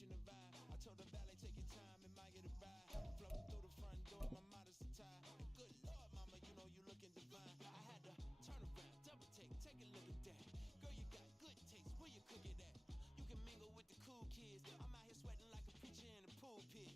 catching the vibe. I told the valet, take your time, admire the ride. Floating through the front door, my modest attire. Good Lord, mama, you know you looking divine. I had to turn around, double take a look at that. Girl, you got good taste, where you cook it at? You can mingle with the cool kids. I'm out here sweating like a preacher in the pool pit.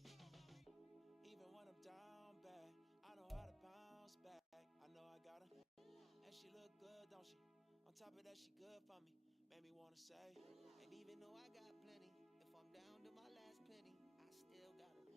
Even when I'm down bad, I know how to bounce back. I know I got her, and she look good, don't she? On top of that, she good for me. Made me wanna say, and even though I got plenty, if I'm down to my last penny, I still got her.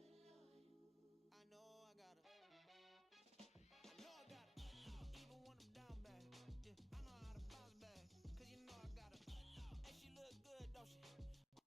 I know I got her. I know I got her. Even when I'm down bad, yeah, I know how to bounce back. Cause you know I got her. And she look good, don't she?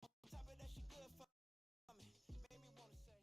On top of that, she good for me. Made me wanna say.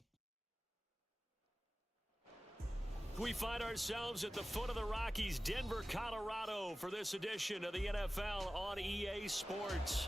We find ourselves at the foot of the Rockies, Denver, Colorado, for this edition of the NFL on EA Sports.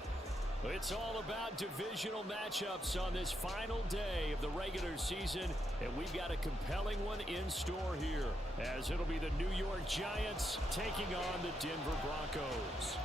It's all about divisional matchups on this final day of the regular season, and we've got a compelling one in store here, as it'll be the New York Giants taking on the Denver Broncos.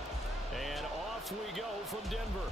And off we go from Denver.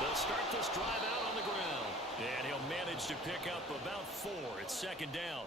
They'll start this drive out on the ground, and he'll manage to pick up about 4. It's second down.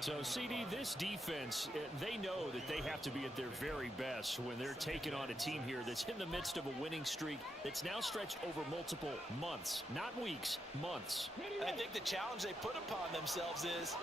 So, CD, this defense, they know that they have to be at their very best when they're taking on a team here that's in the midst of a winning streak that's now stretched over multiple months, not weeks, months. I think the challenge they put upon themselves is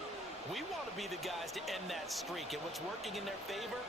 we want to be the guys to end that streak, and what's working in their favor,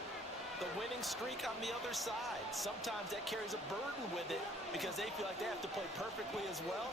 the winning streak on the other side. Sometimes that carries a burden with it because they feel like they have to play perfectly as well.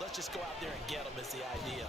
Let's just go out there and get them is the idea.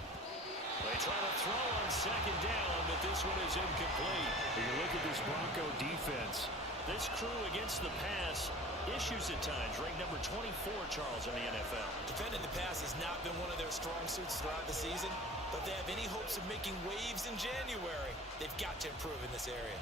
They try to throw on second down, but this one is incomplete. You look at this Bronco defense. This crew against the pass, issues at times, ranked number 24, Charles, in the NFL. Defending the pass has not been one of their strong suits throughout the season, but if they have any hopes of making waves in January, they've got to improve in this area.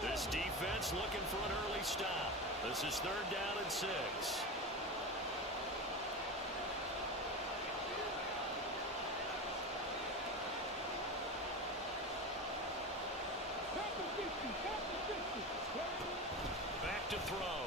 This defense looking for an early stop. This is third down and 6. Back to throw.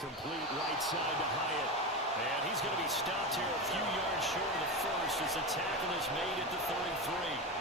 Complete right side to Hyatt. And he's going to be stopped here a few yards short of the first as the tackle is made at the 33.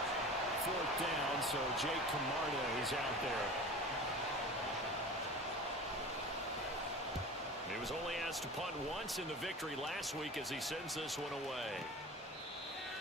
Fourth down, so Jake Camarda is out there. He was only asked to punt once in the victory last week as he sends this one away.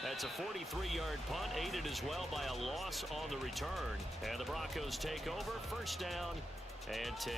That's a 43-yard punt, aided as well by a loss on the return. And the Broncos take over, first down and 10.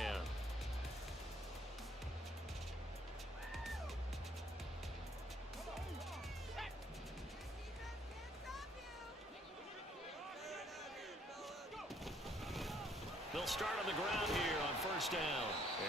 They'll start on the ground here on first down.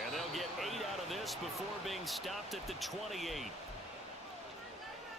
And they'll get 8 out of this before being stopped at the 28.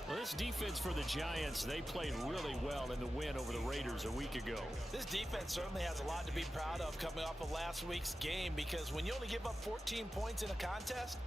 Well, this defense for the Giants, they played really well in the win over the Raiders a week ago. This defense certainly has a lot to be proud of coming off of last week's game, because when you only give up 14 points in a contest,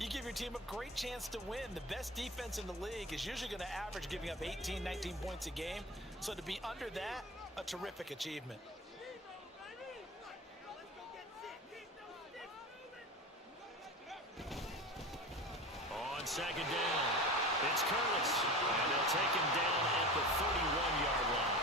you give your team a great chance to win. The best defense in the league is usually going to average giving up 18, 19 points a game. So to be under that, a terrific achievement. On second down, it's Curtis, and they'll take him down at the 31-yard line.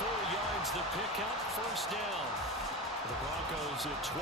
4 yards the pickup, first down. The Broncos at 12-4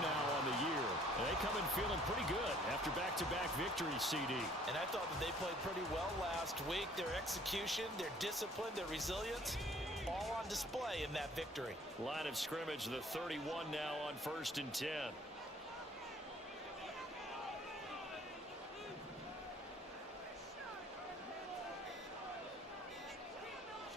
now on the year. They come in feeling pretty good after back-to-back victories, CD. And I thought that they played pretty well last week. Their execution, their discipline, their resilience, all on display in that victory. Line of scrimmage, the 31 now on first and 10.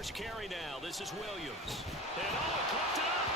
first carry now. This is Williams. And it clipped it up.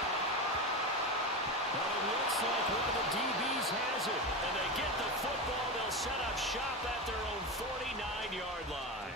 Well, it looks like one of the DBs has it. And they get the football. They'll set up shop at their own 49-yard line.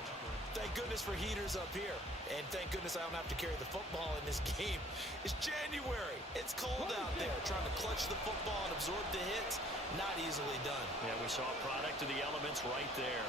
Thank goodness for heaters up here. And thank goodness I don't have to carry the football in this game. It's January. It's cold out there. Trying to clutch the football and absorb the hits, not easily done. Yeah, we saw a product of the elements right there.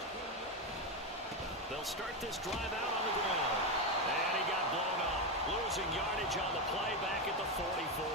They'll start this drive out on the ground. And he got blown up. Losing yardage on the play back at the 44.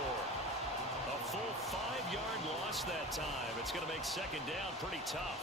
A full 5-yard loss that time. It's going to make second down pretty tough.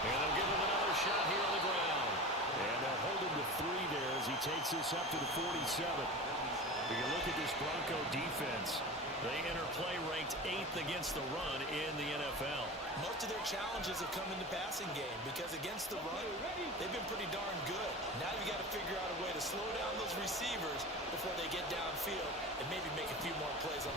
And they'll give him another shot here on the ground. And they'll hold him to 3 there as he takes this up to the 47. If you look at this Bronco defense, they enter play ranked 8th against the run in the NFL. Most of their challenges have come in the passing game because against the run, they've been pretty darn good. Now you got to figure out a way to slow down those receivers before they get downfield and maybe make a few more plays on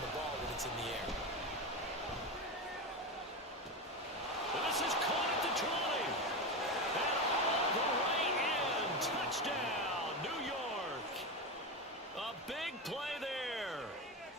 the ball when it's in the air. This is caught at the 20. And all the way in. Touchdown, New York. A big play there.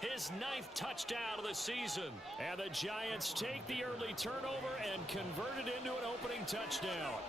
His 9th touchdown of the season. And the Giants take the early turnover and convert it into an opening touchdown.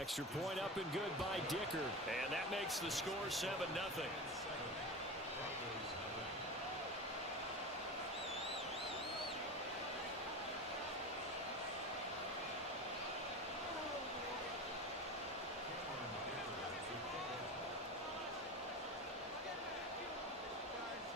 Extra point up and good by Dicker. And that makes the score 7-0.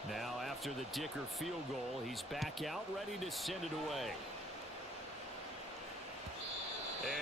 Now after the Dicker field goal, he's back out ready to send it away.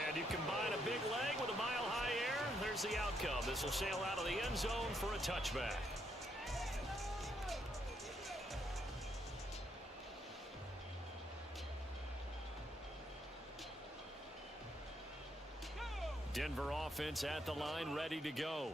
And you combine a big leg with a mile-high air, there's the outcome. This will sail out of the end zone for a touchback. Denver offense at the line, ready to go.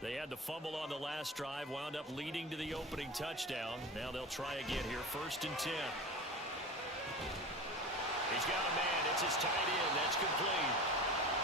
They had the fumble on the last drive, wound up leading to the opening touchdown. Now they'll try again here, 1st and 10. He's got a man. It's his tight end. That's complete.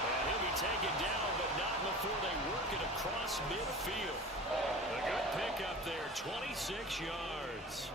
And he'll be taken down, but not before they work it across midfield. A good pickup there, 26 yards.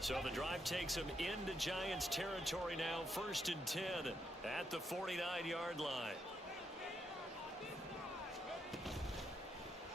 So the drive takes them into Giants territory now, 1st and 10 at the 49-yard line.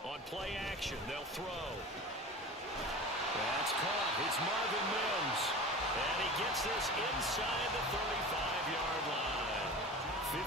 On play action, they'll throw. That's caught. It's Marvin Mims. And he gets this inside the 35-yard line.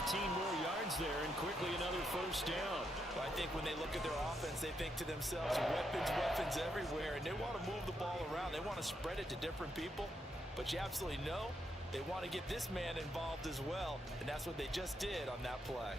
15 more yards there and quickly another 1st down. Well, I think when they look at their offense, they think to themselves, weapons everywhere, and they want to move the ball around. They want to spread it to different people, but you absolutely know they want to get this man involved as well, and that's what they just did on that play.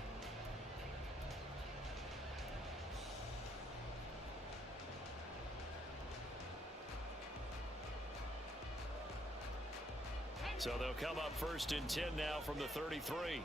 So they'll come up 1st and 10 now from the 33.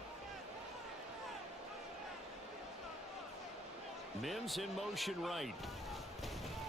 Mims in motion right.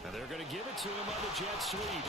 And they're going to give it to him on the jet sweep.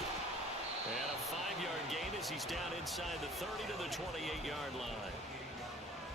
And a 5-yard gain as he's down inside the 30 to the 28-yard line.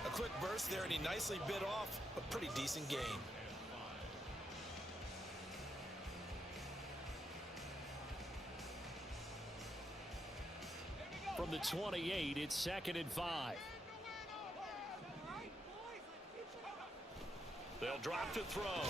A quick burst there, and he nicely bit off a pretty decent gain. From the 28, it's 2nd and 5. They'll drop to throw.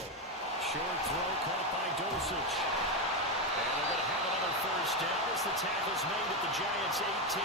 Short throw caught by Dosich. And they're going to have another 1st down as the tackle's made at the Giants' 18.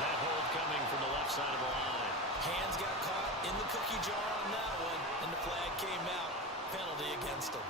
That hold coming from the left side of the line. Hands got caught in the cookie jar on that one, and the flag came out. Penalty against him.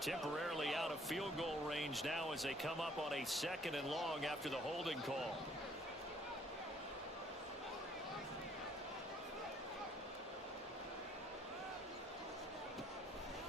Temporarily out of field goal range now as they come up on a 2nd and long after the holding call.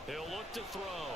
He'll look to throw.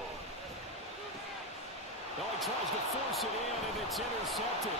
Oh, he tries to force it in, and it's intercepted.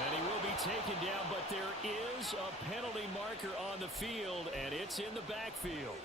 And he will be taken down, but there is a penalty marker on the field, and it's in the backfield.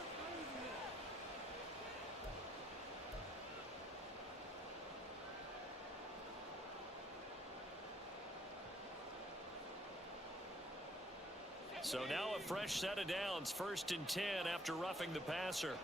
So now a fresh set of downs, 1st and 10 after roughing the passer.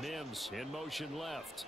Mims in motion left.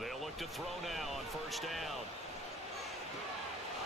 They'll look to throw now on 1st down.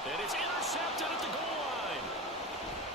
And it's intercepted at the goal line.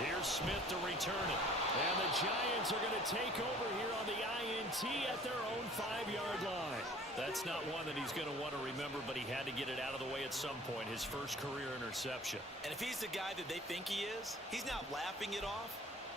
Here's Smith to return it. And the Giants are going to take over here on the INT at their own 5-yard line. That's not one that he's going to want to remember, but he had to get it out of the way at some point, his first career interception. And if he's the guy that they think he is, he's not laughing it off,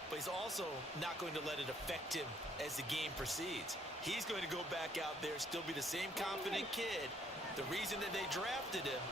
but he's also not going to let it affect him as the game proceeds. He's going to go back out there, still be the same confident kid, the reason that they drafted him,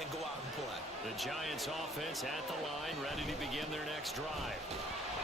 and go out and play. The Giants offense at the line, ready to begin their next drive.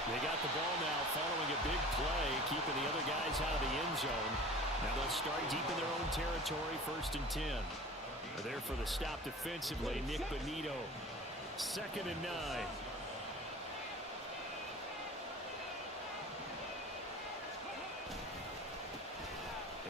They got the ball now following a big play, keeping the other guys out of the end zone. Now they'll start deep in their own territory, 1st and 10. They're there for the stop defensively, Nick Bonito. 2nd and 9.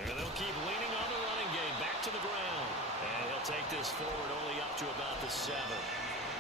And they'll keep leaning on the running game, back to the ground. And he'll take this forward only up to about the 7.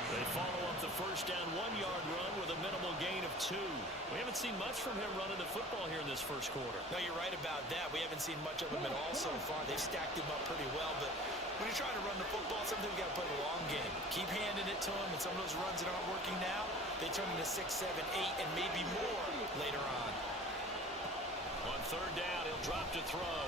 They follow up the 1st down 1-yard run with a minimal gain of 2. We haven't seen much from him running the football here in this first quarter. No, you're right about that. We haven't seen much of him at all so far. They've stacked him up pretty well, but when you're trying to run the football, sometimes you got to play the long game. Keep handing it to him, and some of those runs that aren't working now, they turn into 6, 7, 8, and maybe more later on. On 3rd down, he'll drop to throw.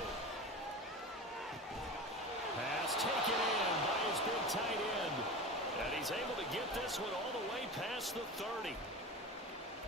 Pass taken in by his big tight end. And he's able to get this one all the way past the 30.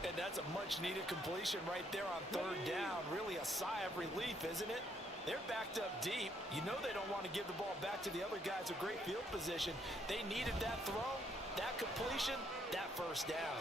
And that's a much-needed completion right there on 3rd down. Really a sigh of relief, isn't it? They're backed up deep. You know they don't want to give the ball back to the other guys with great field position. They needed that throw, that completion, that 1st down.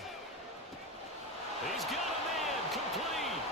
He's got a man complete.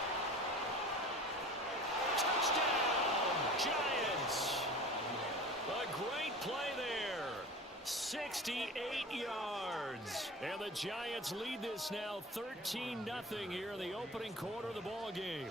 Touchdown, Giants. A great play there. 68 yards. And the Giants lead this now 13-0 here in the opening quarter of the ball game.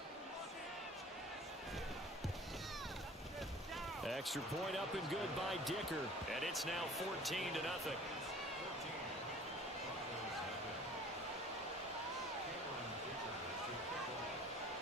Extra point up and good by Dicker. And it's now 14-0.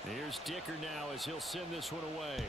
Here's Dicker now as he'll send this one away.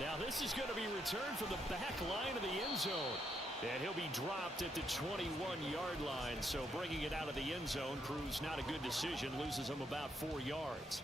Now this is going to be returned from the back line of the end zone. And he'll be dropped at the 21-yard line. So bringing it out of the end zone proves not a good decision. Loses him about 4 yards.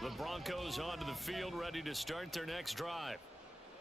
The Broncos onto the field, ready to start their next drive.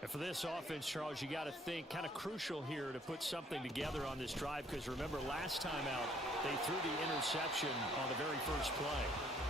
And for this offense, Charles, you got to think kind of crucial here to put something together on this drive, because remember last time out they threw the interception on the very first play.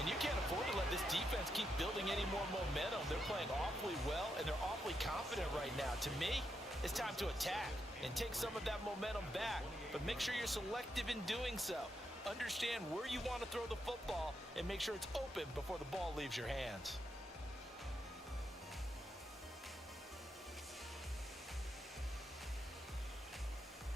And you can't afford to let this defense keep building any more momentum. They're playing awfully well, and they're awfully confident right now. To me, it's time to attack and take some of that momentum back, but make sure you're selective in doing so. Understand where you want to throw the football and make sure it's open before the ball leaves your hands.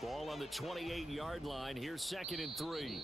Ball on the 28-yard line. Here's 2nd and 3.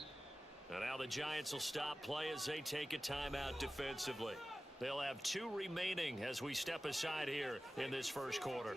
And now the Giants will stop play as they take a timeout defensively. They'll have 2 remaining as we step aside here in this first quarter.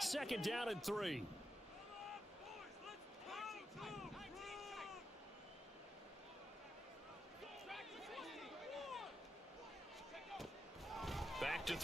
Second down and 3.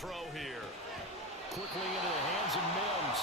throw here. Quickly into the hands of Mims.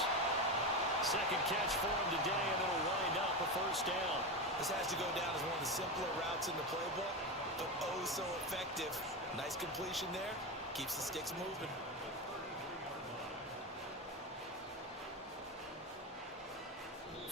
Second catch for him today, and it'll wind up a first down. This has to go down as one of the simpler routes in the playbook, but oh so effective. Nice completion there. Keeps the sticks moving.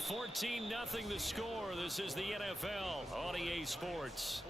$14-0 the score. This is the NFL on EA Sports.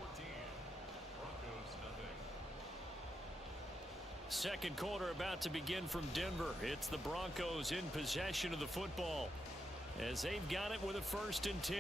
Second quarter about to begin from Denver. It's the Broncos in possession of the football as they've got it with a 1st and 10.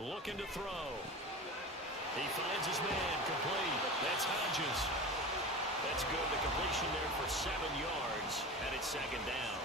Looking to throw. He finds his man, complete. That's Hodges. That's good. The completion there for 7 yards, and it's second down.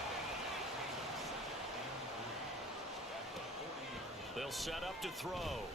They'll set up to throw.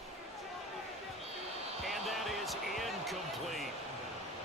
And that is incomplete.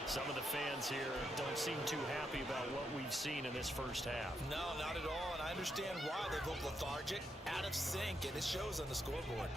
Some of the fans here don't seem too happy about what we've seen in this first half. No, not at all, and I understand why. They look lethargic, out of sync, and it shows on the scoreboard.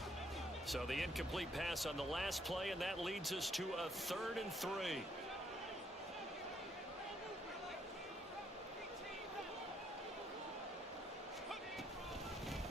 So the incomplete pass on the last play, and that leads us to a 3rd and 3.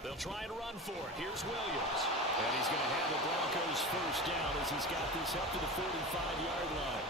They'll try and run for it. Here's Williams. And he's going to have the Broncos first down as he's got this up to the 45-yard line.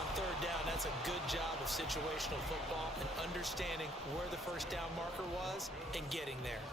On 3rd down, that's a good job of situational football and understanding where the first down marker was and getting there.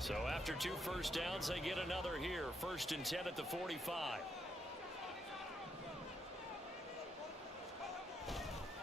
So after 2 first downs, they get another here. 1st and 10 at the 45.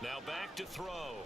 Now back to throw.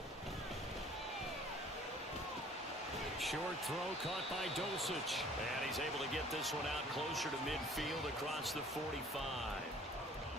Short throw caught by Dulcich. And he's able to get this one out closer to midfield across the 45.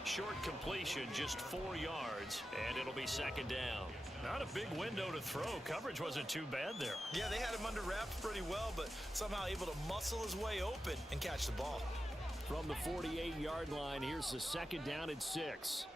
Short completion, just 4 yards, and it'll be second down. Not a big window to throw. Coverage wasn't too bad there. Yeah, they had him under wraps pretty well, but somehow able to muscle his way open and catch the ball. From the 48-yard line, here's the second down and 6.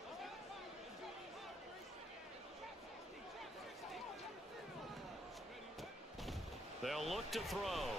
They'll look to throw.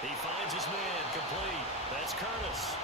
He finds his man, complete. That's Curtis.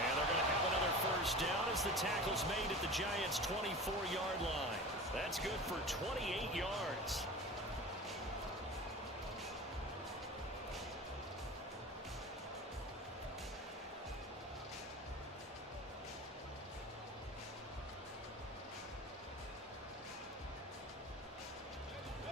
And they're going to have another first down as the tackle's made at the Giants' 24-yard line. That's good for 28 yards.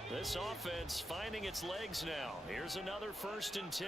This offense finding its legs now. Here's another 1st and 10.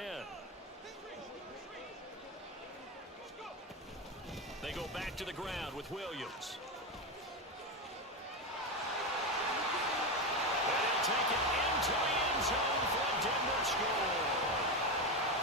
They go back to the ground with Williams. And he'll take it into the end zone for a Denver score.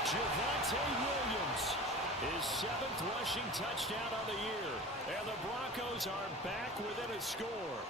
Javonte Williams, his 7th rushing touchdown on the year. And the Broncos are back within a score.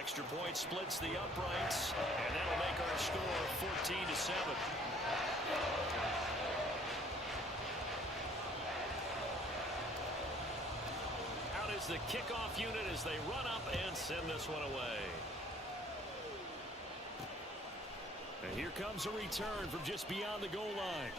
Extra point splits the uprights, and that'll make our score 14-7. Out is the kickoff unit as they run up and send this one away. And here comes a return from just beyond the goal line.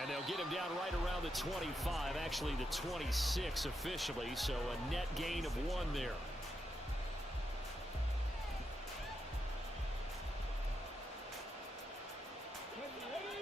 And they'll get him down right around the 25, actually the 26 officially, so a net gain of 1 there.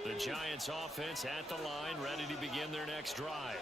The Giants offense at the line, ready to begin their next drive.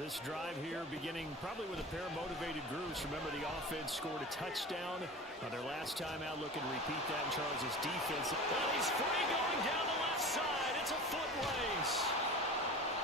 This drive here beginning probably with a pair of motivated groups. Remember, the offense scored a touchdown on their last time out. Looking to repeat that in Charles' defense. And he's free going down the left side. It's a foot race.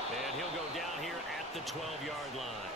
And he'll go down here at the 12-yard line.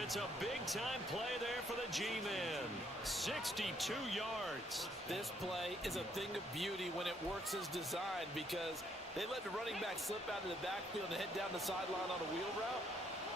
It's a big-time play there for the G-men. 62 yards. This play is a thing of beauty when it works as designed because they let the running back slip out of the backfield and head down the sideline on a wheel route.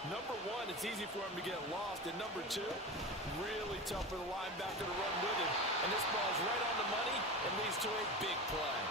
Number 1, it's easy for him to get lost. And number 2, really tough for the linebacker to run with him. And this ball's right on the money and leads to a big play.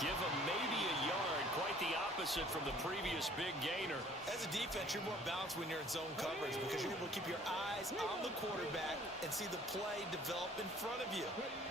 Give him maybe a yard quite the opposite from the previous big gainer. As a defense, you're more balanced when you're in zone coverage because you're able to keep your eyes on the quarterback and see the play develop in front of you.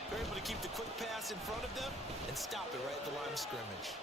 You're able to keep the quick pass in front of them and stop it right at the line of scrimmage.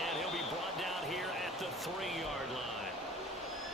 And he'll be brought down here at the 3-yard line.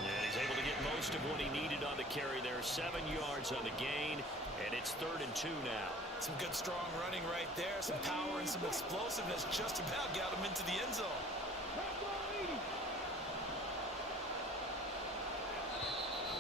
And he's able to get most of what he needed on the carry there. 7 yards on the gain, and it's 3rd and 2 now. Some good, strong running right there. Some power and some explosiveness just about got him into the end zone.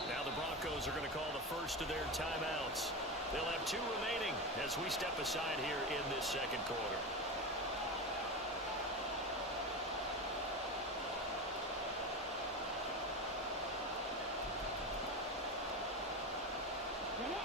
Now the Broncos are going to call the first of their timeouts. They'll have 2 remaining as we step aside here in this second quarter.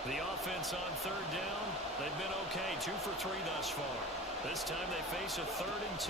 The offense on 3rd down, they've been okay, 2 for 3 thus far. This time they face a 3rd and 2.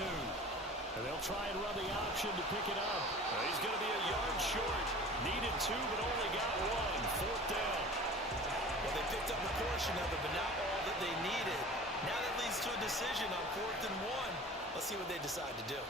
And they'll try and run the option to pick it up. He's going to be a yard short. Needed 2, but only got 1. 4th down. Well, they picked up a portion of it, but not all that they needed. Now that leads to a decision on 4th and 1. Let's see what they decide to do.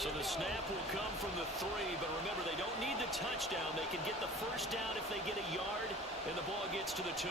So the snap will come from the 3, but remember, they don't need the touchdown. They can get the first down if they get a yard, and the ball gets to the 2.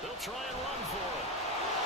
They'll try and run for it.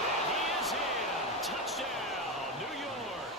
And he is in. Touchdown, New York.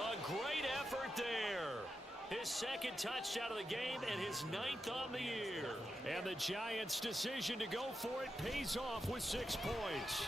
A great effort there. His 2nd touchdown of the game and his 9th on the year. And the Giants' decision to go for it pays off with 6 points.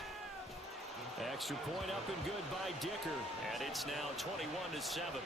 Extra point up and good by Dicker, and it's now 21-7.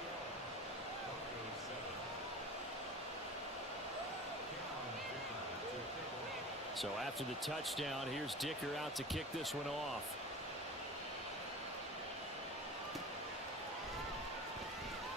So after the touchdown, here's Dicker out to kick this one off.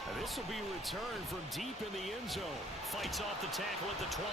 And this will be returned from deep in the end zone. Fights off the tackle at the 20.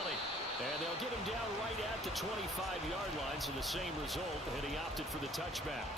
And they'll get him down right at the 25-yard line, so the same result, and he opted for the touchback.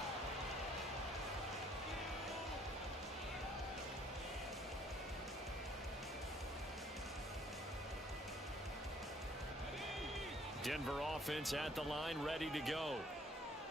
Denver offense at the line, ready to go.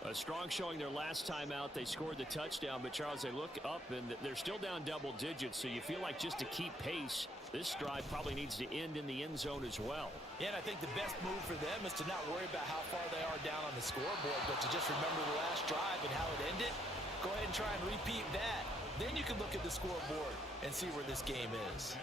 A strong showing their last time out. They scored the touchdown, but Charles, they look up and they're still down double digits, so you feel like just to keep pace, this drive probably needs to end in the end zone as well. Yeah, and I think the best move for them is to not worry about how far they are down on the scoreboard, but to just remember the last drive and how it ended. Go ahead and try and repeat that. Then you can look at the scoreboard and see where this game is.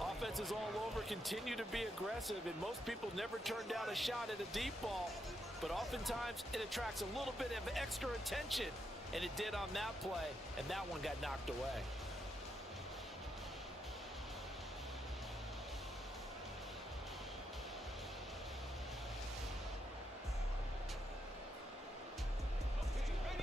Offenses all over continue to be aggressive, and most people never turn down a shot at a deep ball. But oftentimes, it attracts a little bit of extra attention, and it did on that play, and that one got knocked away.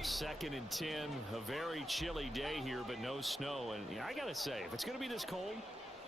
Second and 10, a very chilly day here, but no snow. And I got to say, if it's going to be this cold,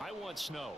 I want snow.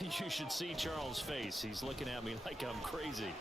You should see Charles' face. He's looking at me like I'm crazy.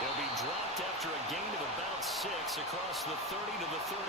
He'll be dropped after a gain of about 6 across the 30 to the 31.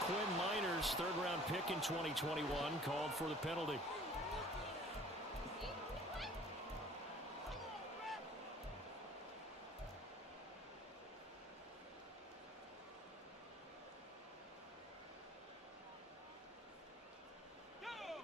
Quinn Miners, third-round pick in 2021, called for the penalty.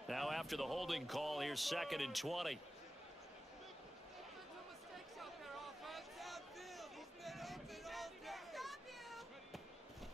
Now after the holding call, here's 2nd and 20.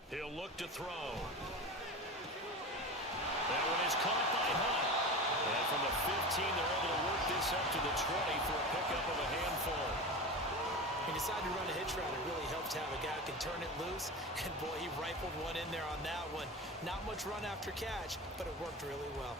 He'll look to throw. That one is caught by Hunt. And from the 15, they're able to work this up to the 20 for a pickup of a handful. He decided to run a hitch route. It really helps to have a guy who can turn it loose. And boy, he rifled one in there on that one. Not much run after catch, but it worked really well.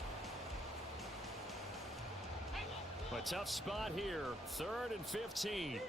A tough spot here. 3rd and 15.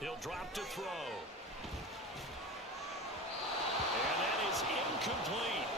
He'll drop to throw. And that is incomplete.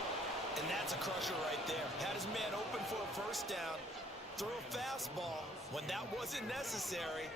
And that's a crusher right there. Had his man open for a first down. Threw a fastball when that wasn't necessary.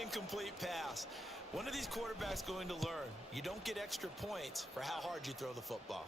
Incomplete pass. One of these quarterbacks going to learn, you don't get extra points for how hard you throw the football.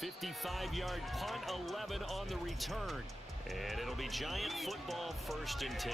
55-yard punt, 11 on the return. And it'll be Giant football, 1st and 10.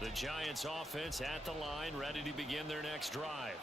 The Giants offense at the line, ready to begin their next drive.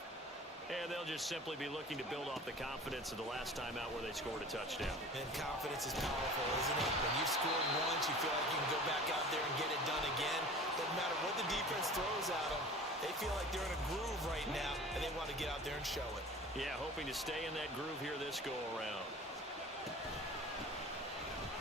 And they'll just simply be looking to build off the confidence of the last time out where they scored a touchdown. And confidence is powerful, isn't it? When you've scored once, you feel like you can go back out there and get it done again. Doesn't matter what the defense throws at them. They feel like they're in a groove right now, and they want to get out there and show it. Yeah, hoping to stay in that groove here this go-around.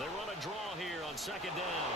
They run a draw here on 2nd down.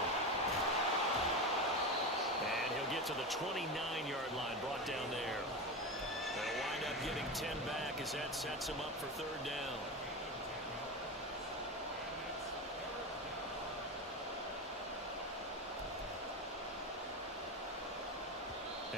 And he'll get to the 29-yard line, brought down there. They'll wind up getting 10 back as that sets him up for 3rd down.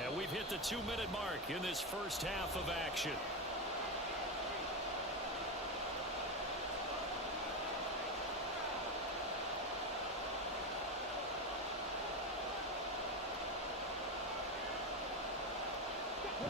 And we've hit the 2-minute mark in this first half of action.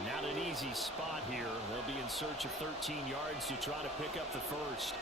Not an easy spot here. They'll be in search of 13 yards to try to pick up the first.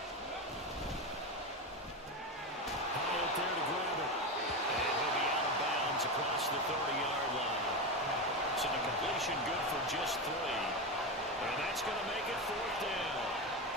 High up there to grab it. And he'll be out of bounds across the 30-yard line. So the completion good for just 3. And that's going to make it 4th down.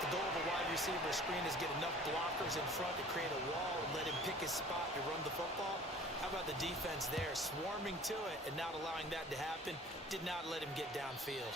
The goal of a wide receiver screen is get enough blockers in front to create a wall and let him pick his spot to run the football. How about the defense there, swarming to it and not allowing that to happen? Did not let him get downfield.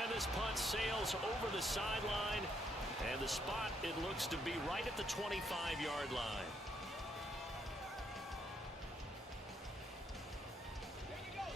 And this punt sails over the sideline. And the spot, it looks to be right at the 25-yard line.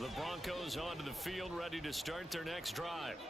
The Broncos onto the field, ready to start their next drive.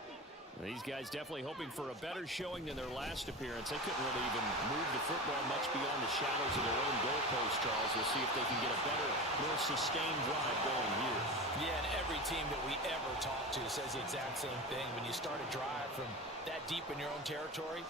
These guys definitely hoping for a better showing than their last appearance. They couldn't really even move the football much beyond the shadows of their own goalpost, Charles. We'll see if they can get a better, more sustained drive going here. Yeah, and every team that we ever talk to says the exact same thing. When you start a drive from that deep in your own territory,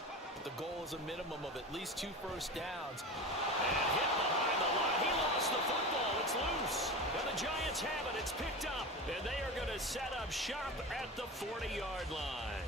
the goal is a minimum of at least 2 first downs. And hit behind the line. He lost the football. It's loose. And the Giants have it. It's picked up. And they are going to set up shop at the 40-yard line.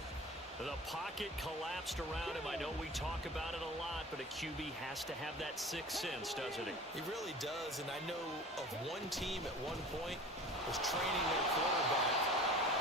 The pocket collapsed around him. I know we talk about it a lot, but a QB has to have that sixth sense, doesn't he? He really does, and I know of one team at one point was training their quarterback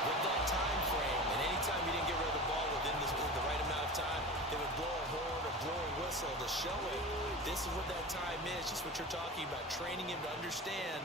with that time frame, and anytime he didn't get rid of the ball within the right amount of time, they would blow a horn or blow a whistle to show it. This is what that time is, just what you're talking about, training him to understand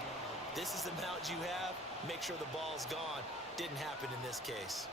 this is the amount you have, make sure the ball's gone. Didn't happen in this case.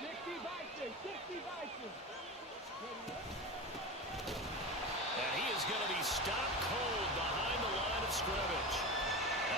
60 Vikings, 60 Vikings. And he is going to be stopped cold behind the line of scrimmage.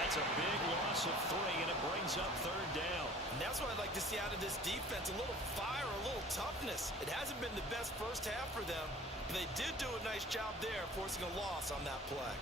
That's a big loss of 3, and it brings up 3rd down. And that's what I'd like to see out of this defense, a little fire, a little toughness. It hasn't been the best first half for them, but they did do a nice job there, forcing a loss on that play.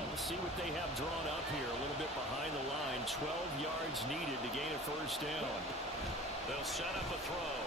We'll see what they have drawn up here, a little bit behind the line. 12 yards needed to gain a first down. They'll set up a throw.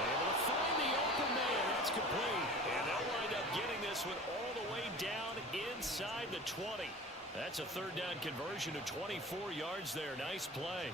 Able to find the open man. That's complete. And they'll wind up getting this one all the way down inside the 20. That's a 3rd down conversion of 24 yards there. Nice play.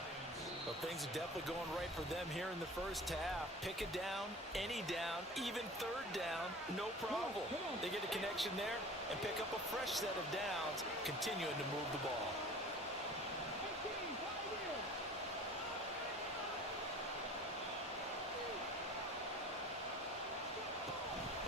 Well, things are definitely going right for them here in the first half. Pick a down, any down, even 3rd down, no problem. They get a connection there and pick up a fresh set of downs, continuing to move the ball.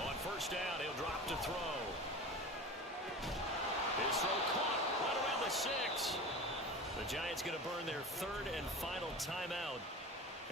On 1st down, he'll drop to throw. His throw caught right around the 6. The Giants going to burn their 3rd and final timeout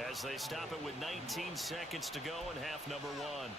as they stop it with 19 seconds to go in half number 1.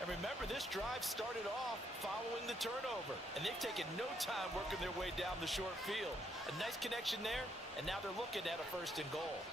And remember, this drive started off following the turnover, and they've taken no time working their way down the short field. A nice connection there, and now they're looking at a 1st and goal.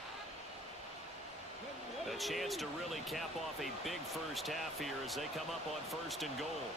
A chance to really cap off a big first half here as they come up on 1st and goal.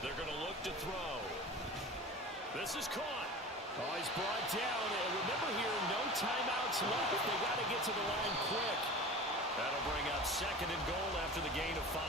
They're going to look to throw. This is caught. Oh, he's brought down. And remember here, no timeouts left. They got to get to the line quick. That'll bring up 2nd and goal after the gain of 5.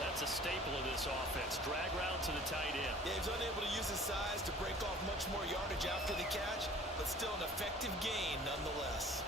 That's a staple of this offense. Drag route to the tight end. Yeah, he's unable to use his size to break off much more yardage after the catch, but still an effective gain nonetheless.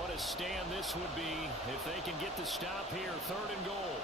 What a stand this would be if they can get the stop here. 3rd and goal.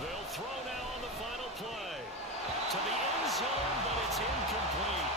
They'll throw now on the final play. To the end zone, but it's incomplete.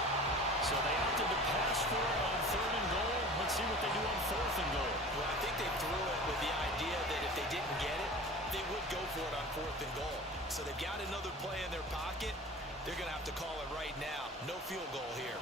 So they opted to pass for it on 3rd and goal. Let's see what they do on 4th and goal. Well, I think they threw it with the idea that if they didn't get it, they would go for it on 4th and goal. So they've got another play in their pocket. They're going to have to call it right now. No field goal here.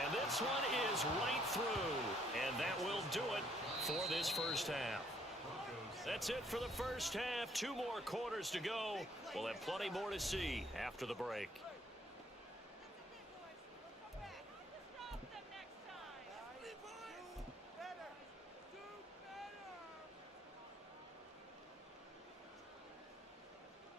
And this one is right through. And that will do it for this first half. That's it for the first half. 2 more quarters to go. We'll have plenty more to see after the break.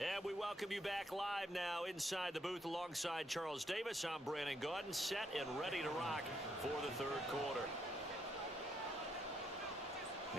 And we welcome you back live now inside the booth alongside Charles Davis. I'm Brandon Gaudin, set and ready to rock for the 3rd quarter.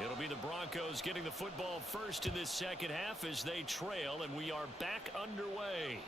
It'll be the Broncos getting the football first in this second half as they trail, and we are back underway.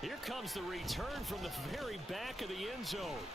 Here comes the return from the very back of the end zone.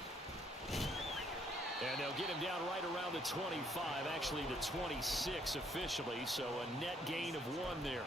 And they'll get him down right around the 25, actually the 26 officially, so a net gain of 1 there.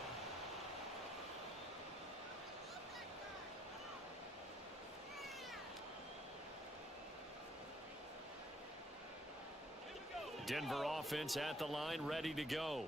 Denver offense at the line, ready to go.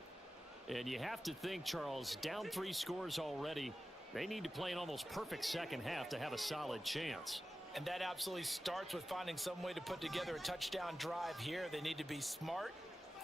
And you have to think, Charles, down 3 scores already. They need to play an almost perfect second half to have a solid chance. And that absolutely starts with finding some way to put together a touchdown drive here. They need to be smart,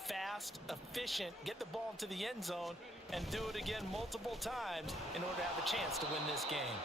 fast, efficient, get the ball into the end zone, and do it again multiple times in order to have a chance to win this game.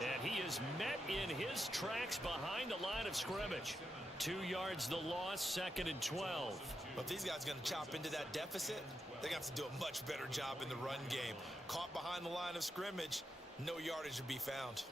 And he is met in his tracks behind the line of scrimmage. 2 yards the loss, 2nd and 12. But if these guys are going to chop into that deficit, they're going to have to do a much better job in the run game. Caught behind the line of scrimmage, no yardage to be found.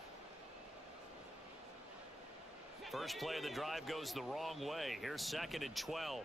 First play of the drive goes the wrong way. Here's 2nd and 12.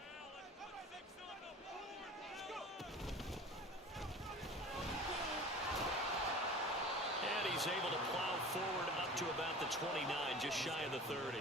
And he's able to plow forward up to about the 29, just shy of the 30.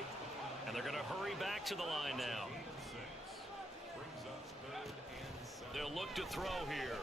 And they're going to hurry back to the line now. They'll look to throw here.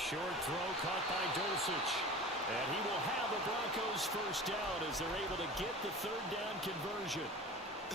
Short throw caught by Dulcich. And he will have the Broncos first down as they're able to get the 3rd down conversion.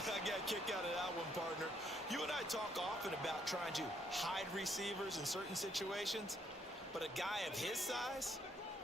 I got a kick out of that one, partner. You and I talk often about trying to hide receivers in certain situations, but a guy of his size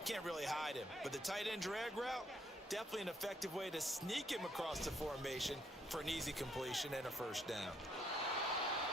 can't really hide him. But the tight end drag route, definitely an effective way to sneak him across the formation for an easy completion and a first down.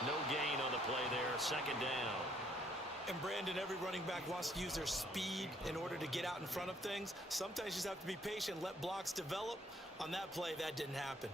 No gain on the play there, 2nd down. And Brandon, every running back wants to use their speed in order to get out in front of things. Sometimes you just have to be patient, let blocks develop. On that play, that didn't happen.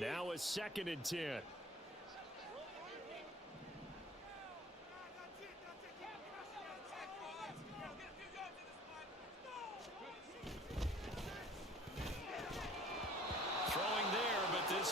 Now a 2nd and 10.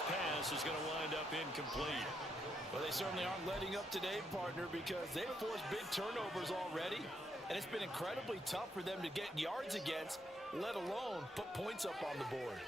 Pass is going to wind up incomplete. Well, they certainly aren't letting up today, partner, because they've forced big turnovers already, and it's been incredibly tough for them to get yards against, let alone put points up on the board.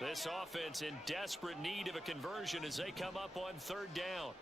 This offense in desperate need of a conversion as they come up on 3rd down.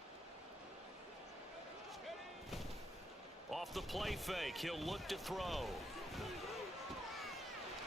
Off the play fake, he'll look to throw.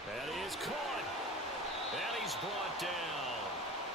That is caught. And he's brought down.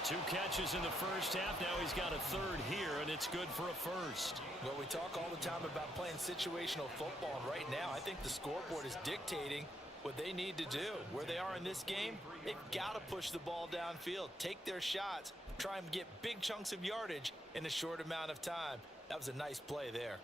2 catches in the first half. Now he's got a third here, and it's good for a first. Well, we talk all the time about playing situational football, and right now I think the scoreboard is dictating what they need to do. Where they are in this game, they've got to push the ball downfield, take their shots, try and get big chunks of yardage in a short amount of time. That was a nice play there.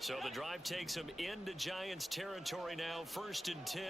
So the drive takes them into Giants territory now, 1st and 10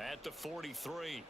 at the 43.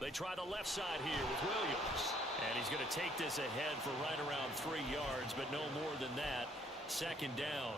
They try the left side here with Williams. And he's going to take this ahead for right around 3 yards, but no more than that. 2nd down.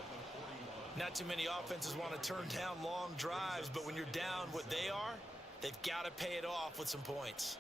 Not too many offenses want to turn down long drives, but when you're down what they are, they've got to pay it off with some points.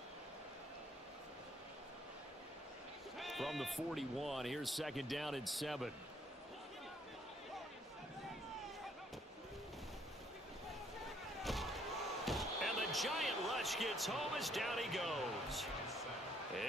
From the 41, here's 2nd down and 7. And the giant rush gets home as down he goes.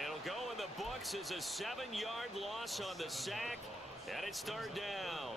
It'll go in the books as a 7-yard loss on the sack, and it's 3rd down.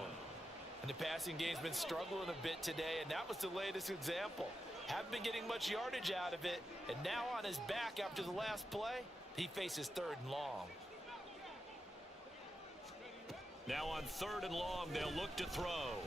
And the passing game's been struggling a bit today, and that was the latest example. Haven't been getting much yardage out of it, and now on his back after the last play, he faces 3rd and long. Now on 3rd and long, they'll look to throw.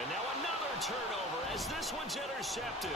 And now another turnover as this one's intercepted.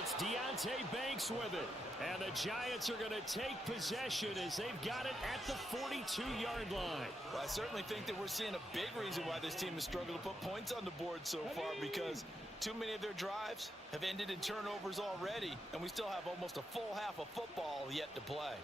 It's Deonte Banks with it. And the Giants are going to take possession as they've got it at the 42-yard line. Well, I certainly think that we're seeing a big reason why this team has struggled to put points on the board so far, because too many of their drives have ended in turnovers already, and we still have almost a full half of football yet to play.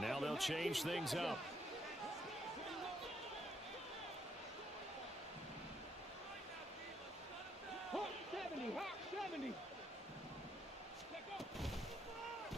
Now they'll change things up.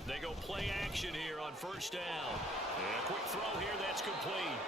They go play action here on 1st down. And a quick throw here, that's complete.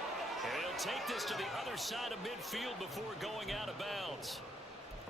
And he'll take this to the other side of midfield before going out of bounds.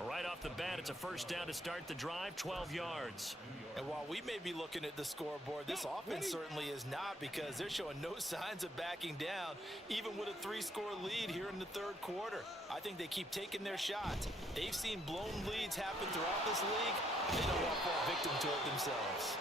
Right off the bat, it's a 1st down to start the drive, 12 yards. And while we may be looking at the scoreboard, this offense certainly is not, because they're showing no signs of backing down, even with a 3-score lead here in the 3rd quarter. I think they keep taking their shots. They've seen blown leads happen throughout this league. They don't want to fall victim to it themselves.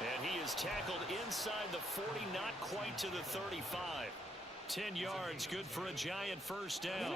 And he is tackled inside the 40, not quite to the 35. 10 yards, good for a Giant 1st down.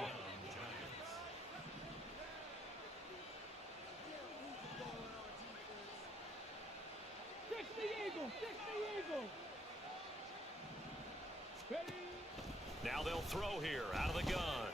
Now they'll throw here out of the gun.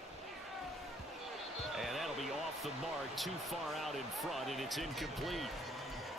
And that'll be off the mark, too far out in front, and it's incomplete.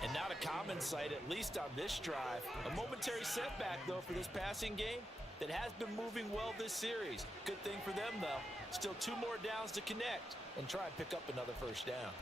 And not a common sight, at least on this drive. A momentary setback, though, for this passing game that has been moving well this series. Good thing for them, though. Still 2 more downs to connect and try and pick up another 1st down.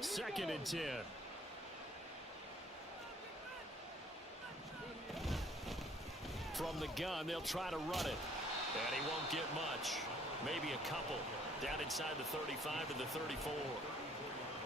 2nd and 10. From the gun, they'll try to run it. And he won't get much. Maybe a couple. Down inside the 35 to the 34.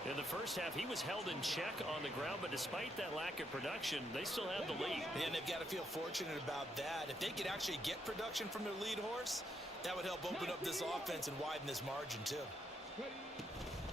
In the first half, he was held in check on the ground, but despite that lack of production, they still have the lead. And they've got to feel fortunate about that. If they could actually get production from their lead horse, that would help open up this offense and widen this margin, too.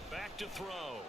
Back to throw.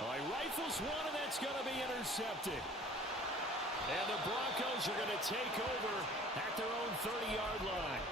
Oh, he rifles one, and that's going to be intercepted. And the Broncos are going to take over at their own 30-yard line.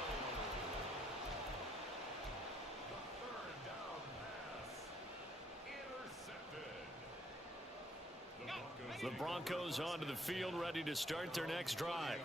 The Broncos onto the field, ready to start their next drive.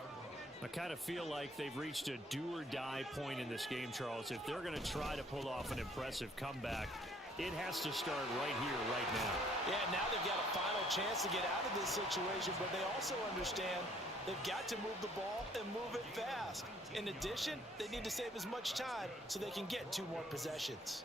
I kind of feel like they've reached a do-or-die point in this game, Charles. If they're going to try to pull off an impressive comeback, it has to start right here, right now. Yeah, now they've got a final chance to get out of this situation, but they also understand they've got to move the ball and move it fast. In addition, they need to save as much time so they can get 2 more possessions.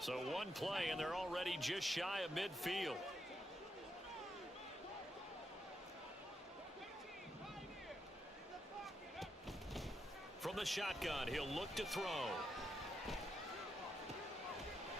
So 1 play, and they're already just shy of midfield. From the shotgun, he'll look to throw.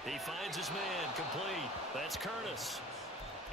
He finds his man, complete. That's Curtis.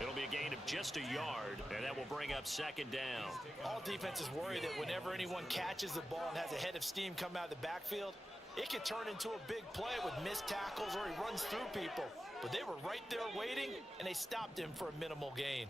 It'll be a gain of just a yard, and that will bring up second down. All defenses worry that whenever anyone catches the ball and has a head of steam come out of the backfield, it could turn into a big play with missed tackles or he runs through people. But they were right there waiting, and they stopped him for a minimal gain.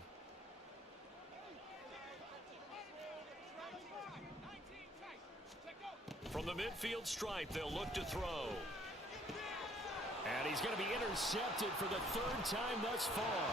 From the midfield stripe, they'll look to throw. And he's going to be intercepted for the third time thus far.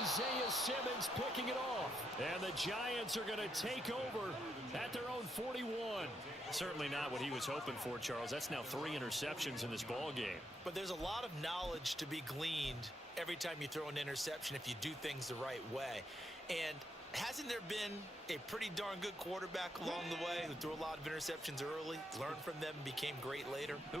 Isaiah Simmons picking it off. And the Giants are going to take over at their own 41. Certainly not what he was hoping for, Charles. That's now 3 interceptions in this ball game. But there's a lot of knowledge to be gleaned every time you throw an interception if you do things the right way. And hasn't there been a pretty darn good quarterback along the way who threw a lot of interceptions early, learned from them, and became great later? Who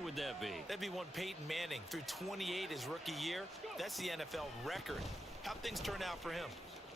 would that be? That'd be one Peyton Manning. Threw 28 his rookie year. That's the NFL record. How'd things turn out for him?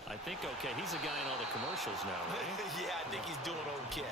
I think okay. He's a guy in all the commercials now, right? Yeah, I think he's doing okay.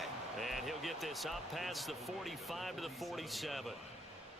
And he'll get this up past the 45 to the 47.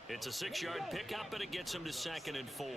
It's a 6-yard pickup, and it gets him to 2nd and 4.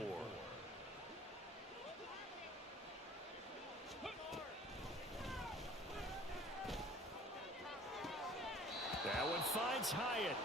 That one finds Hyatt.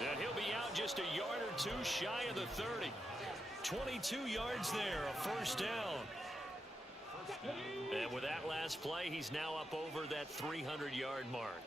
And he'll be out just a yard or two shy of the 30. 22 yards there, a first down. And with that last play, he's now up over that 300-yard mark.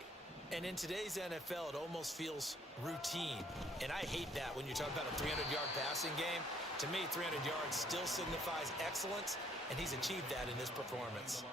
And in today's NFL, it almost feels routine. And I hate that when you talk about a 300-yard passing game. To me, 300 yards still signifies excellence, and he's achieved that in this performance.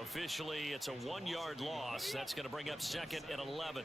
Officially, it's a 1-yard loss. That's going to bring up 2nd and 11.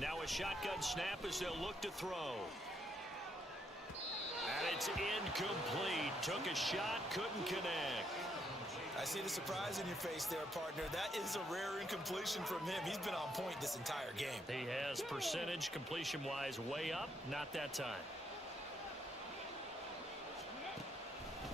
Now a shotgun snap as they'll look to throw. And it's incomplete. Took a shot, couldn't connect. I see the surprise in your face there, partner. That is a rare incompletion from him. He's been on point this entire game. He has percentage completion-wise way up. Not that time.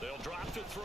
They'll drop to throw.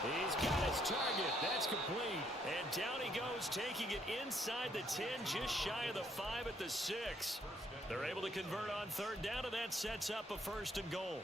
He's got his target. That's complete. And down he goes, taking it inside the 10, just shy of the 5 at the 6. They're able to convert on 3rd down, and that sets up a 1st and goal.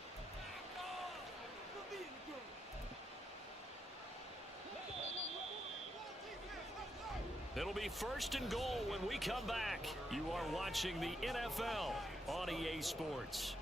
It'll be 1st and goal when we come back. You are watching the NFL on EA Sports.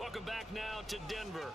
Welcome back now to Denver.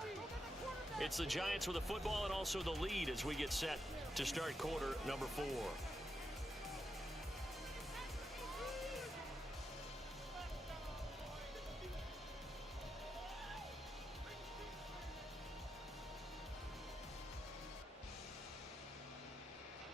It's the Giants with the football and also the lead as we get set to start quarter number 4.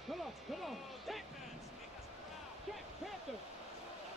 Come on. Jack Panther.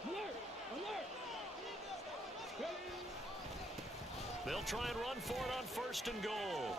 Alert. They'll try and run for it on 1st and goal.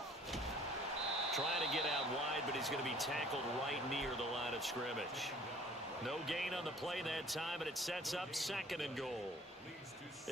Trying to get out wide, but he's going to be tackled right near the line of scrimmage. No gain on the play that time, and it sets up 2nd and goal.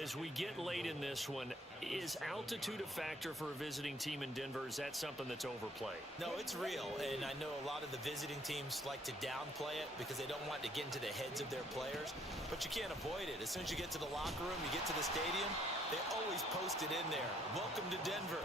As we get late in this one, is altitude a factor for a visiting team in Denver? Is that something that's overplayed? No, it's real, and I know a lot of the visiting teams like to downplay it because they don't want to get into the heads of their players, but you can't avoid it. As soon as you get to the locker room, you get to the stadium, they always post it in there. Welcome to Denver.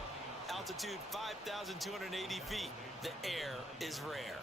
Altitude 5,280 feet. The air is rare.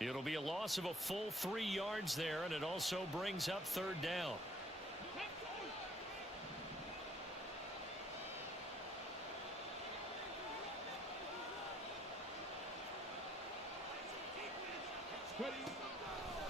It'll be a loss of a full 3 yards there, and it also brings up 3rd down.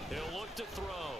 He'll look to throw.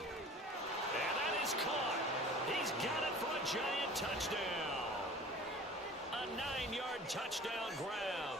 And that is caught. He's got it for a giant touchdown. A 9-yard touchdown grab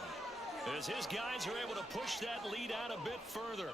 as his guys are able to push that lead out a bit further.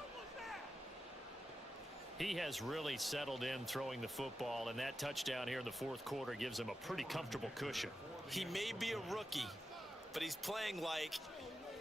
He has really settled in throwing the football, and that touchdown here in the 4th quarter gives him a pretty comfortable cushion. He may be a rookie, but he's playing like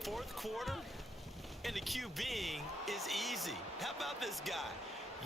4th quarter, and the QBing is easy. How about this guy?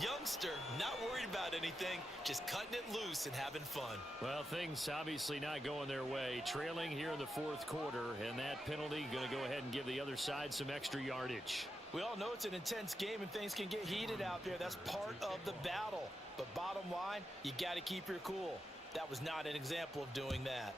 Youngster, not worried about anything, just cutting it loose and having fun. Well, things obviously not going their way. Trailing here in the 4th quarter, and that penalty going to go ahead and give the other side some extra yardage. We all know it's an intense game and things can get heated out there. That's part of the battle. But bottom line, you got to keep your cool. That was not an example of doing that.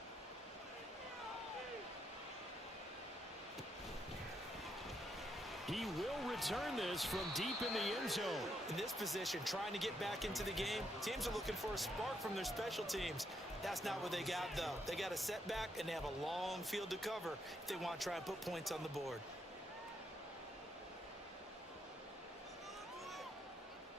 He will return this from deep in the end zone. In this position, trying to get back into the game, teams are looking for a spark from their special teams. That's not what they got, though. They got a setback, and they have a long field to cover if they want to try and put points on the board.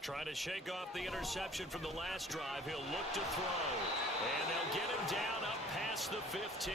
Trying to shake off the interception from the last drive. He'll look to throw. And they'll get him down up past the 15.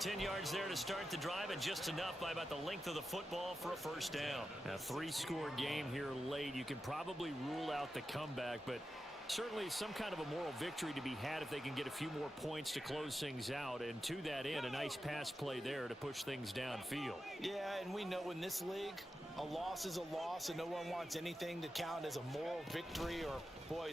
10 yards there to start the drive, and just enough by about the length of the football for a first down. A three-score game here late. You can probably rule out the comeback, but certainly some kind of a moral victory to be had if they can get a few more points to close things out. And to that end, a nice pass play there to push things downfield. Yeah, and we know in this league, a loss is a loss, and no one wants anything to count as a moral victory or, boy,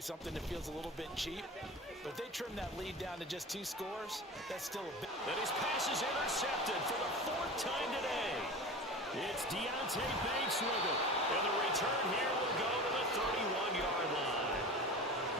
something that feels a little bit cheap. But if they trim that lead down to just 2 scores, that's still a bit. And his pass is intercepted for the 4th time today. It's Deontay Banks with it. And the return here will go to the 31-yard line.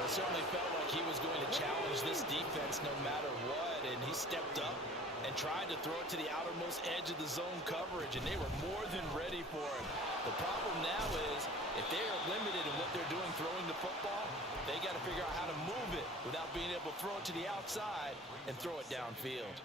It certainly felt like he was going to challenge this defense no matter what, and he stepped up and tried to throw it to the outermost edge of the zone coverage, and they were more than ready for it. The problem now is if they are limited in what they're doing throwing the football, they got to figure out how to move it without being able to throw it to the outside and throw it downfield.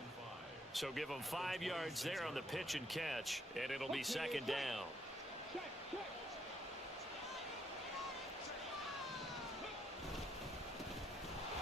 So give them 5 yards there on the pitch and catch, and it'll be second down.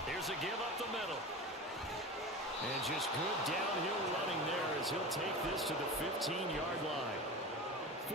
Here's a give up the middle. And just good downhill running there as he'll take this to the 15-yard line.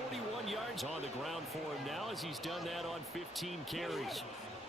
41 yards on the ground for him now as he's done that on 15 carries.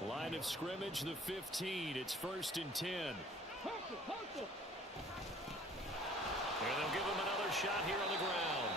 Line of scrimmage, the 15. It's 1st and 10. And they'll give him another shot here on the ground.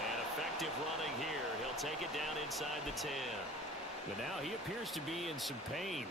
And effective running here. He'll take it down inside the 10. But now he appears to be in some pain.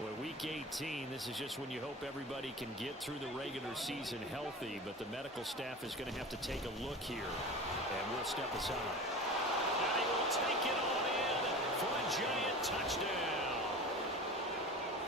Well, week 18, this is just when you hope everybody can get through the regular season healthy, but the medical staff is going to have to take a look here, and we'll step aside. And he will take it on in for a giant touchdown.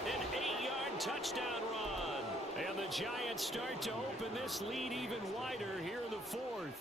An 8-yard touchdown run. And the Giants start to open this lead even wider here in the 4th.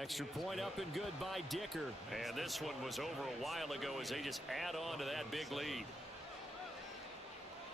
Extra point up and good by Dicker. And this one was over a while ago as they just add on to that big lead.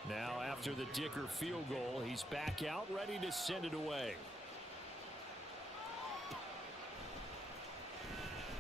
Now after the Dicker field goal, he's back out ready to send it away.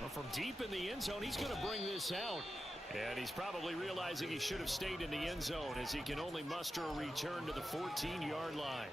Well, from deep in the end zone, he's going to bring this out. And he's probably realizing he should have stayed in the end zone as he can only muster a return to the 14-yard line.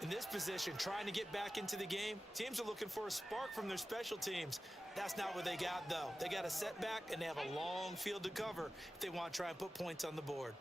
In this position, trying to get back into the game, teams are looking for a spark from their special teams. That's not what they got, though. They got a setback, and they have a long field to cover if they want to try and put points on the board.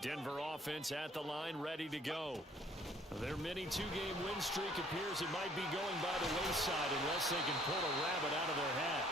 Denver offense at the line, ready to go. Their mini 2-game win streak appears it might be going by the wayside unless they can pull a rabbit out of their hat.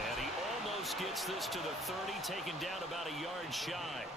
And he almost gets this to the 30, taken down about a yard shy.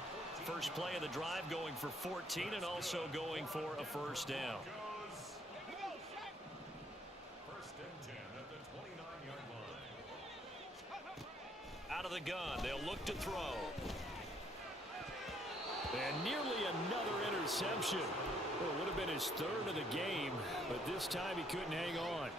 First play of the drive going for 14 and also going for a first down. Out of the gun, they'll look to throw. And nearly another interception. Well, it would have been his 3rd of the game, but this time he couldn't hang on.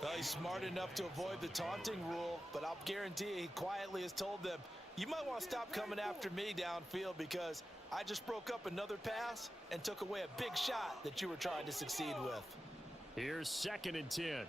Well, he's smart enough to avoid the taunting rule, but I'll guarantee he quietly has told them, you might want to stop coming after me downfield because I just broke up another pass and took away a big shot that you were trying to succeed with. Here's 2nd and 10.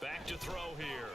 Back to throw here.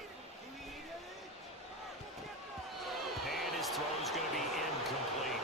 And his throw's going to be incomplete.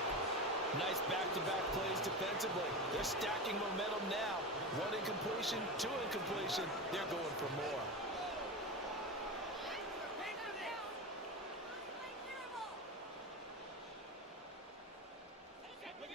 Nice back-to-back plays defensively. They're stacking momentum now. 1 incompletion, 2 incompletion. They're going for more.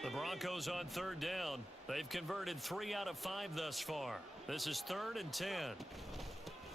The Broncos on 3rd down. They've converted 3 out of 5 thus far. This is 3rd and 10.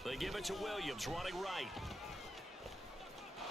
They give it to Williams, running right.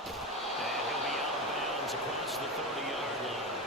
And he'll be out of bounds across the 30-yard line.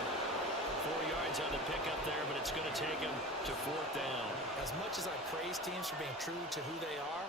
4 yards on the pickup there, but it's going to take him to 4th down. As much as I praise teams for being true to who they are,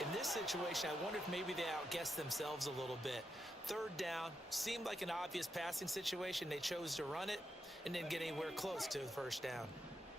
in this situation, I wonder if maybe they outguessed themselves a little bit. 3rd down seemed like an obvious passing situation. They chose to run it and didn't get anywhere close to the 1st down.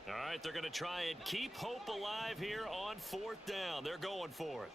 All right, they're going to try and keep hope alive here on 4th down. They're going for it.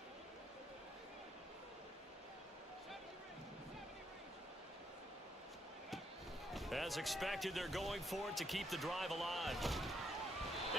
As expected, they're going for it to keep the drive alive.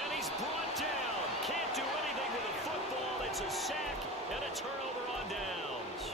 And he's brought down. Can't do anything with the football. It's a sack and a turnover on downs.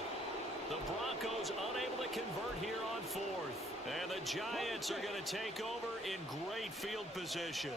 The Broncos unable to convert here on 4th. And the Giants are going to take over in great field position.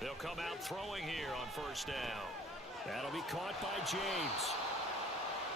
They'll come out throwing here on 1st down. That'll be caught by James.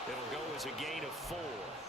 It'll go as a gain of 4,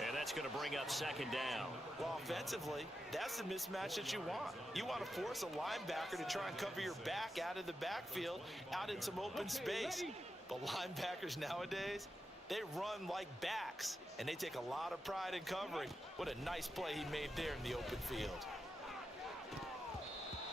and that's going to bring up 2nd down. Well, offensively, that's the mismatch that you want. You want to force a linebacker to try and cover your back out of the backfield, out in some open space. But linebackers nowadays, they run like backs, and they take a lot of pride in covering. What a nice play he made there in the open field.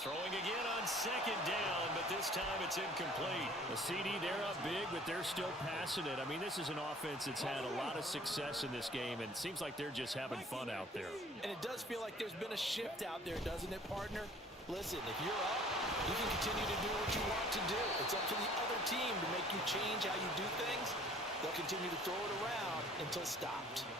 Throwing again on 2nd down, but this time it's incomplete. The CD, they're up big, but they're still passing it. I mean, this is an offense that's had a lot of success in this game, and it seems like they're just having fun out there. And it does feel like there's been a shift out there, doesn't it, partner? Listen, if you're up, you can continue to do what you want to do. It's up to the other team to make you change how you do things. They'll continue to throw it around until stopped.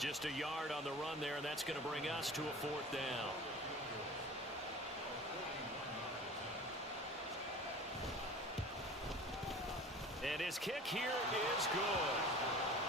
Just a yard on the run there, and that's going to bring us to a 4th down. And his kick here is good.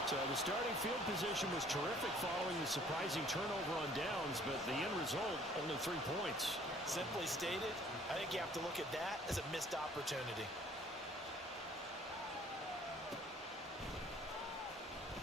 So the starting field position was terrific following the surprising turnover on downs, but the end result, only 3 points. Simply stated, I think you have to look at that as a missed opportunity.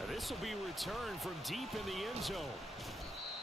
This will be returned from deep in the end zone.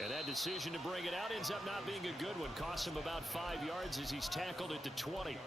And that decision to bring it out ends up not being a good one. Costs him about 5 yards as he's tackled at the 20.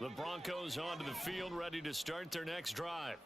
The Broncos onto the field, ready to start their next drive.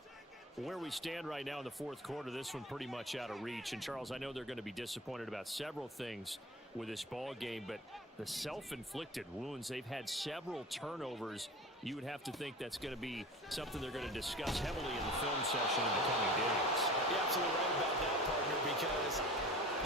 Where we stand right now in the 4th quarter, this one pretty much out of reach. And, Charles, I know they're going to be disappointed about several things with this ball game, but the self-inflicted wounds, they've had several turnovers. You would have to think that's going to be something they're going to discuss heavily in the film session in the coming days. You're absolutely right about that, partner, because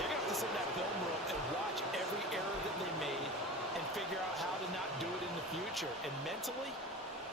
they're going to have to sit in that film room and watch every error that they made and figure out how to not do it in the future. And mentally,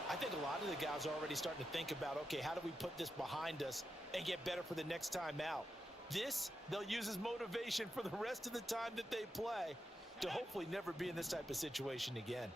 I think a lot of the guys are already starting to think about, okay, how do we put this behind us and get better for the next time out? This, they'll use as motivation for the rest of the time that they play to hopefully never be in this type of situation again.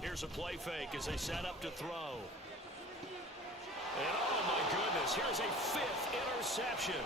Here's a play fake as they set up to throw. And oh my goodness, here's a 5th interception.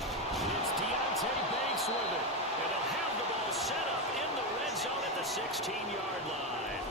It's Deontay Banks with it. And they'll have the ball set up in the red zone at the 16-yard line.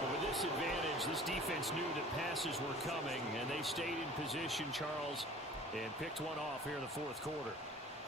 But with this advantage, this defense knew that passes were coming, and they stayed in position, Charles, and picked one off here in the 4th quarter.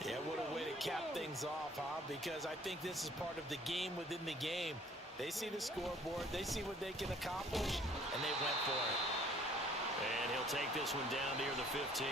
Yeah, what a way to cap things off, huh? Because I think this is part of the game within the game. They see the scoreboard, they see what they can accomplish, and they went for it. And he'll take this one down near the 15.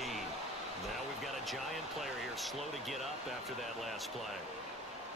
Now we've got a Giant player here slow to get up after that last play.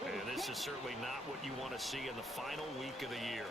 And this is certainly not what you want to see in the final week of the year.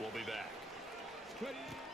We'll be back.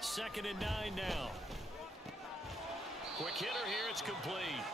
2nd and 9 now. Quick hitter here, it's complete.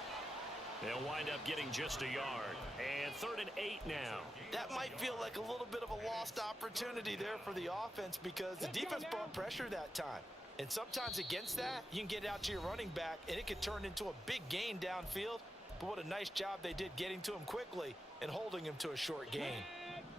They'll wind up getting just a yard. And 3rd and 8 now. That might feel like a little bit of a lost opportunity there for the offense because the defense brought pressure that time. And sometimes against that, you can get out to your running back, and it could turn into a big gain downfield. But what a nice job they did getting to him quickly and holding him to a short gain.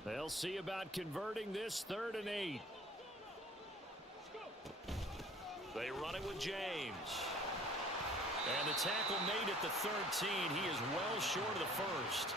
They'll see about converting this 3rd and 8. They run it with James. And the tackle made at the 13. He is well short of the first.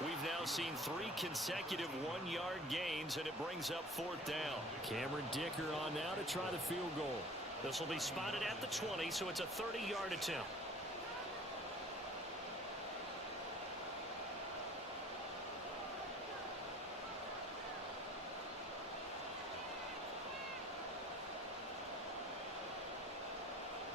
We've now seen 3 consecutive 1-yard gains, and it brings up 4th down. Cameron Dicker on now to try the field goal. This will be spotted at the 20, so it's a 30-yard attempt.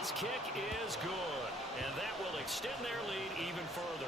His kick is good, and that will extend their lead even further.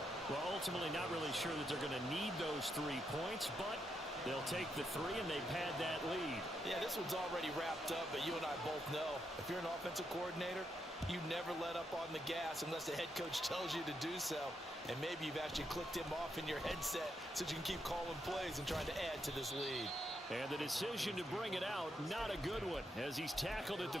Well, ultimately not really sure that they're going to need those 3 points, but they'll take the 3 and they pad that lead. Yeah, this one's already wrapped up, but you and I both know if you're an offensive coordinator, you never let up on the gas unless the head coach tells you to do so. And maybe you've actually clicked him off in your headset so you can keep calling plays and trying to add to this lead. And the decision to bring it out, not a good one, as he's tackled at the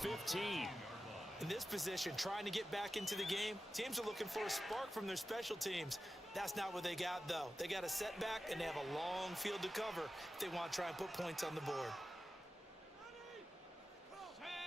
15. In this position, trying to get back into the game, teams are looking for a spark from their special teams. That's not what they got, though. They got a setback, and they have a long field to cover if they want to try and put points on the board.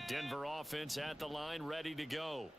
Denver offense at the line, ready to go.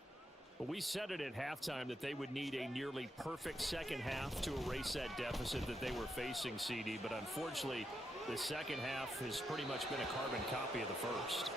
Well, we said it at halftime that they would need a nearly perfect second half to erase that deficit that they were facing, CD. But unfortunately, the second half has pretty much been a carbon copy of the first.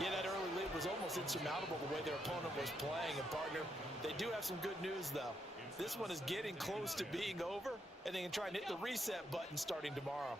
Yeah, that early lead was almost insurmountable the way their opponent was playing. And, partner, they do have some good news, though. This one is getting close to being over, and they can try and hit the reset button starting tomorrow.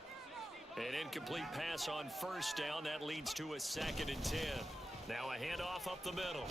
An incomplete pass on first down. That leads to a 2nd and 10. Now a handoff up the middle.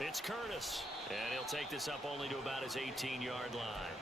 It's Curtis, and he'll take this up only to about his 18-yard line.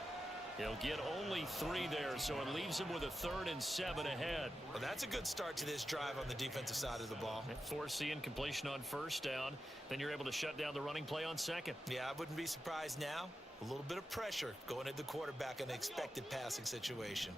He'll get only 3 there, so it leaves him with a 3rd and 7 ahead. Well, that's a good start to this drive on the defensive side of the ball. Force the incompletion on first down. Then you're able to shut down the running play on 2nd. Yeah, I wouldn't be surprised now. A little bit of pressure going at the quarterback in an expected passing situation.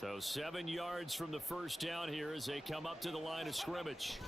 So 7 yards from the first down here as they come up to the line of scrimmage.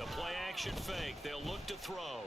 A play-action fake. They'll look to throw.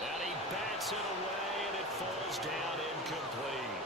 And he bats it away, and it falls down incomplete.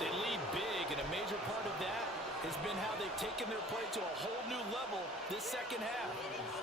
They lead big, and a major part of that has been how they've taken their play to a whole new level this second half.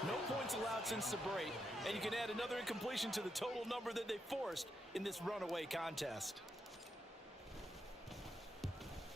No points allowed since the break, and you can add another incompletion to the total number that they forced in this runaway contest.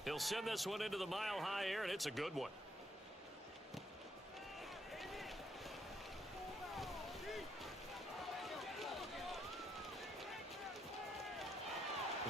He'll send this one into the mile-high air, and it's a good one.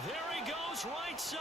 There he goes, right side.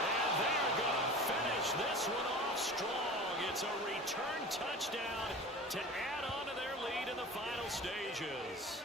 And they're going to finish this one off strong. It's a return touchdown to add on to their lead in the final stages.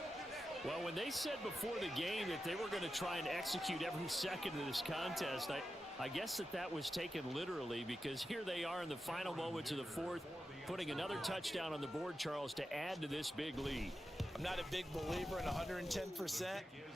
Well, when they said before the game that they were going to try and execute every second of this contest, I guess that was taken literally, because here they are in the final moments of the 4th, putting another touchdown on the board, Charles, to add to this big lead. I'm not a big believer in 110%,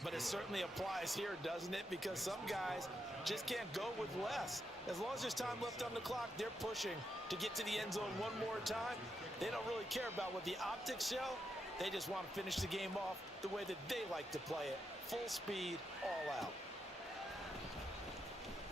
but it certainly applies here, doesn't it? Because some guys just can't go with less. As long as there's time left on the clock, they're pushing to get to the end zone one more time. They don't really care about what the optics show. They just want to finish the game off the way that they like to play it. Full speed, all out.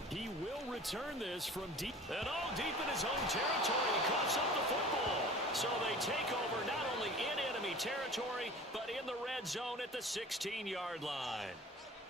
He will return this from deep. And deep in his own territory. He coughs up the football. So they take over not only in enemy territory, but in the red zone at the 16-yard line.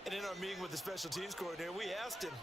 And in our meeting with the special teams coordinator, we asked him,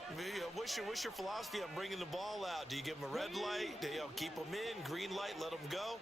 what's your philosophy on bringing the ball out? Do you give them a red light? Do you keep them in? Green light, let them go?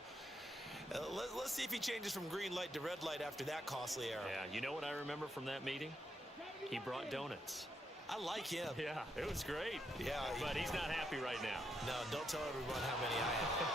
Let's see if he changes from green light to red light after that costly error. Yeah, you know what I remember from that meeting? He brought donuts. I like him. Yeah, it was great. Yeah. But he's not happy right now. No, don't tell everyone how many I have.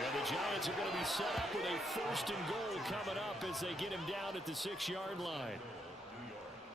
And the Giants are going to be set up with a 1st and goal coming up as they get him down at the 6-yard line.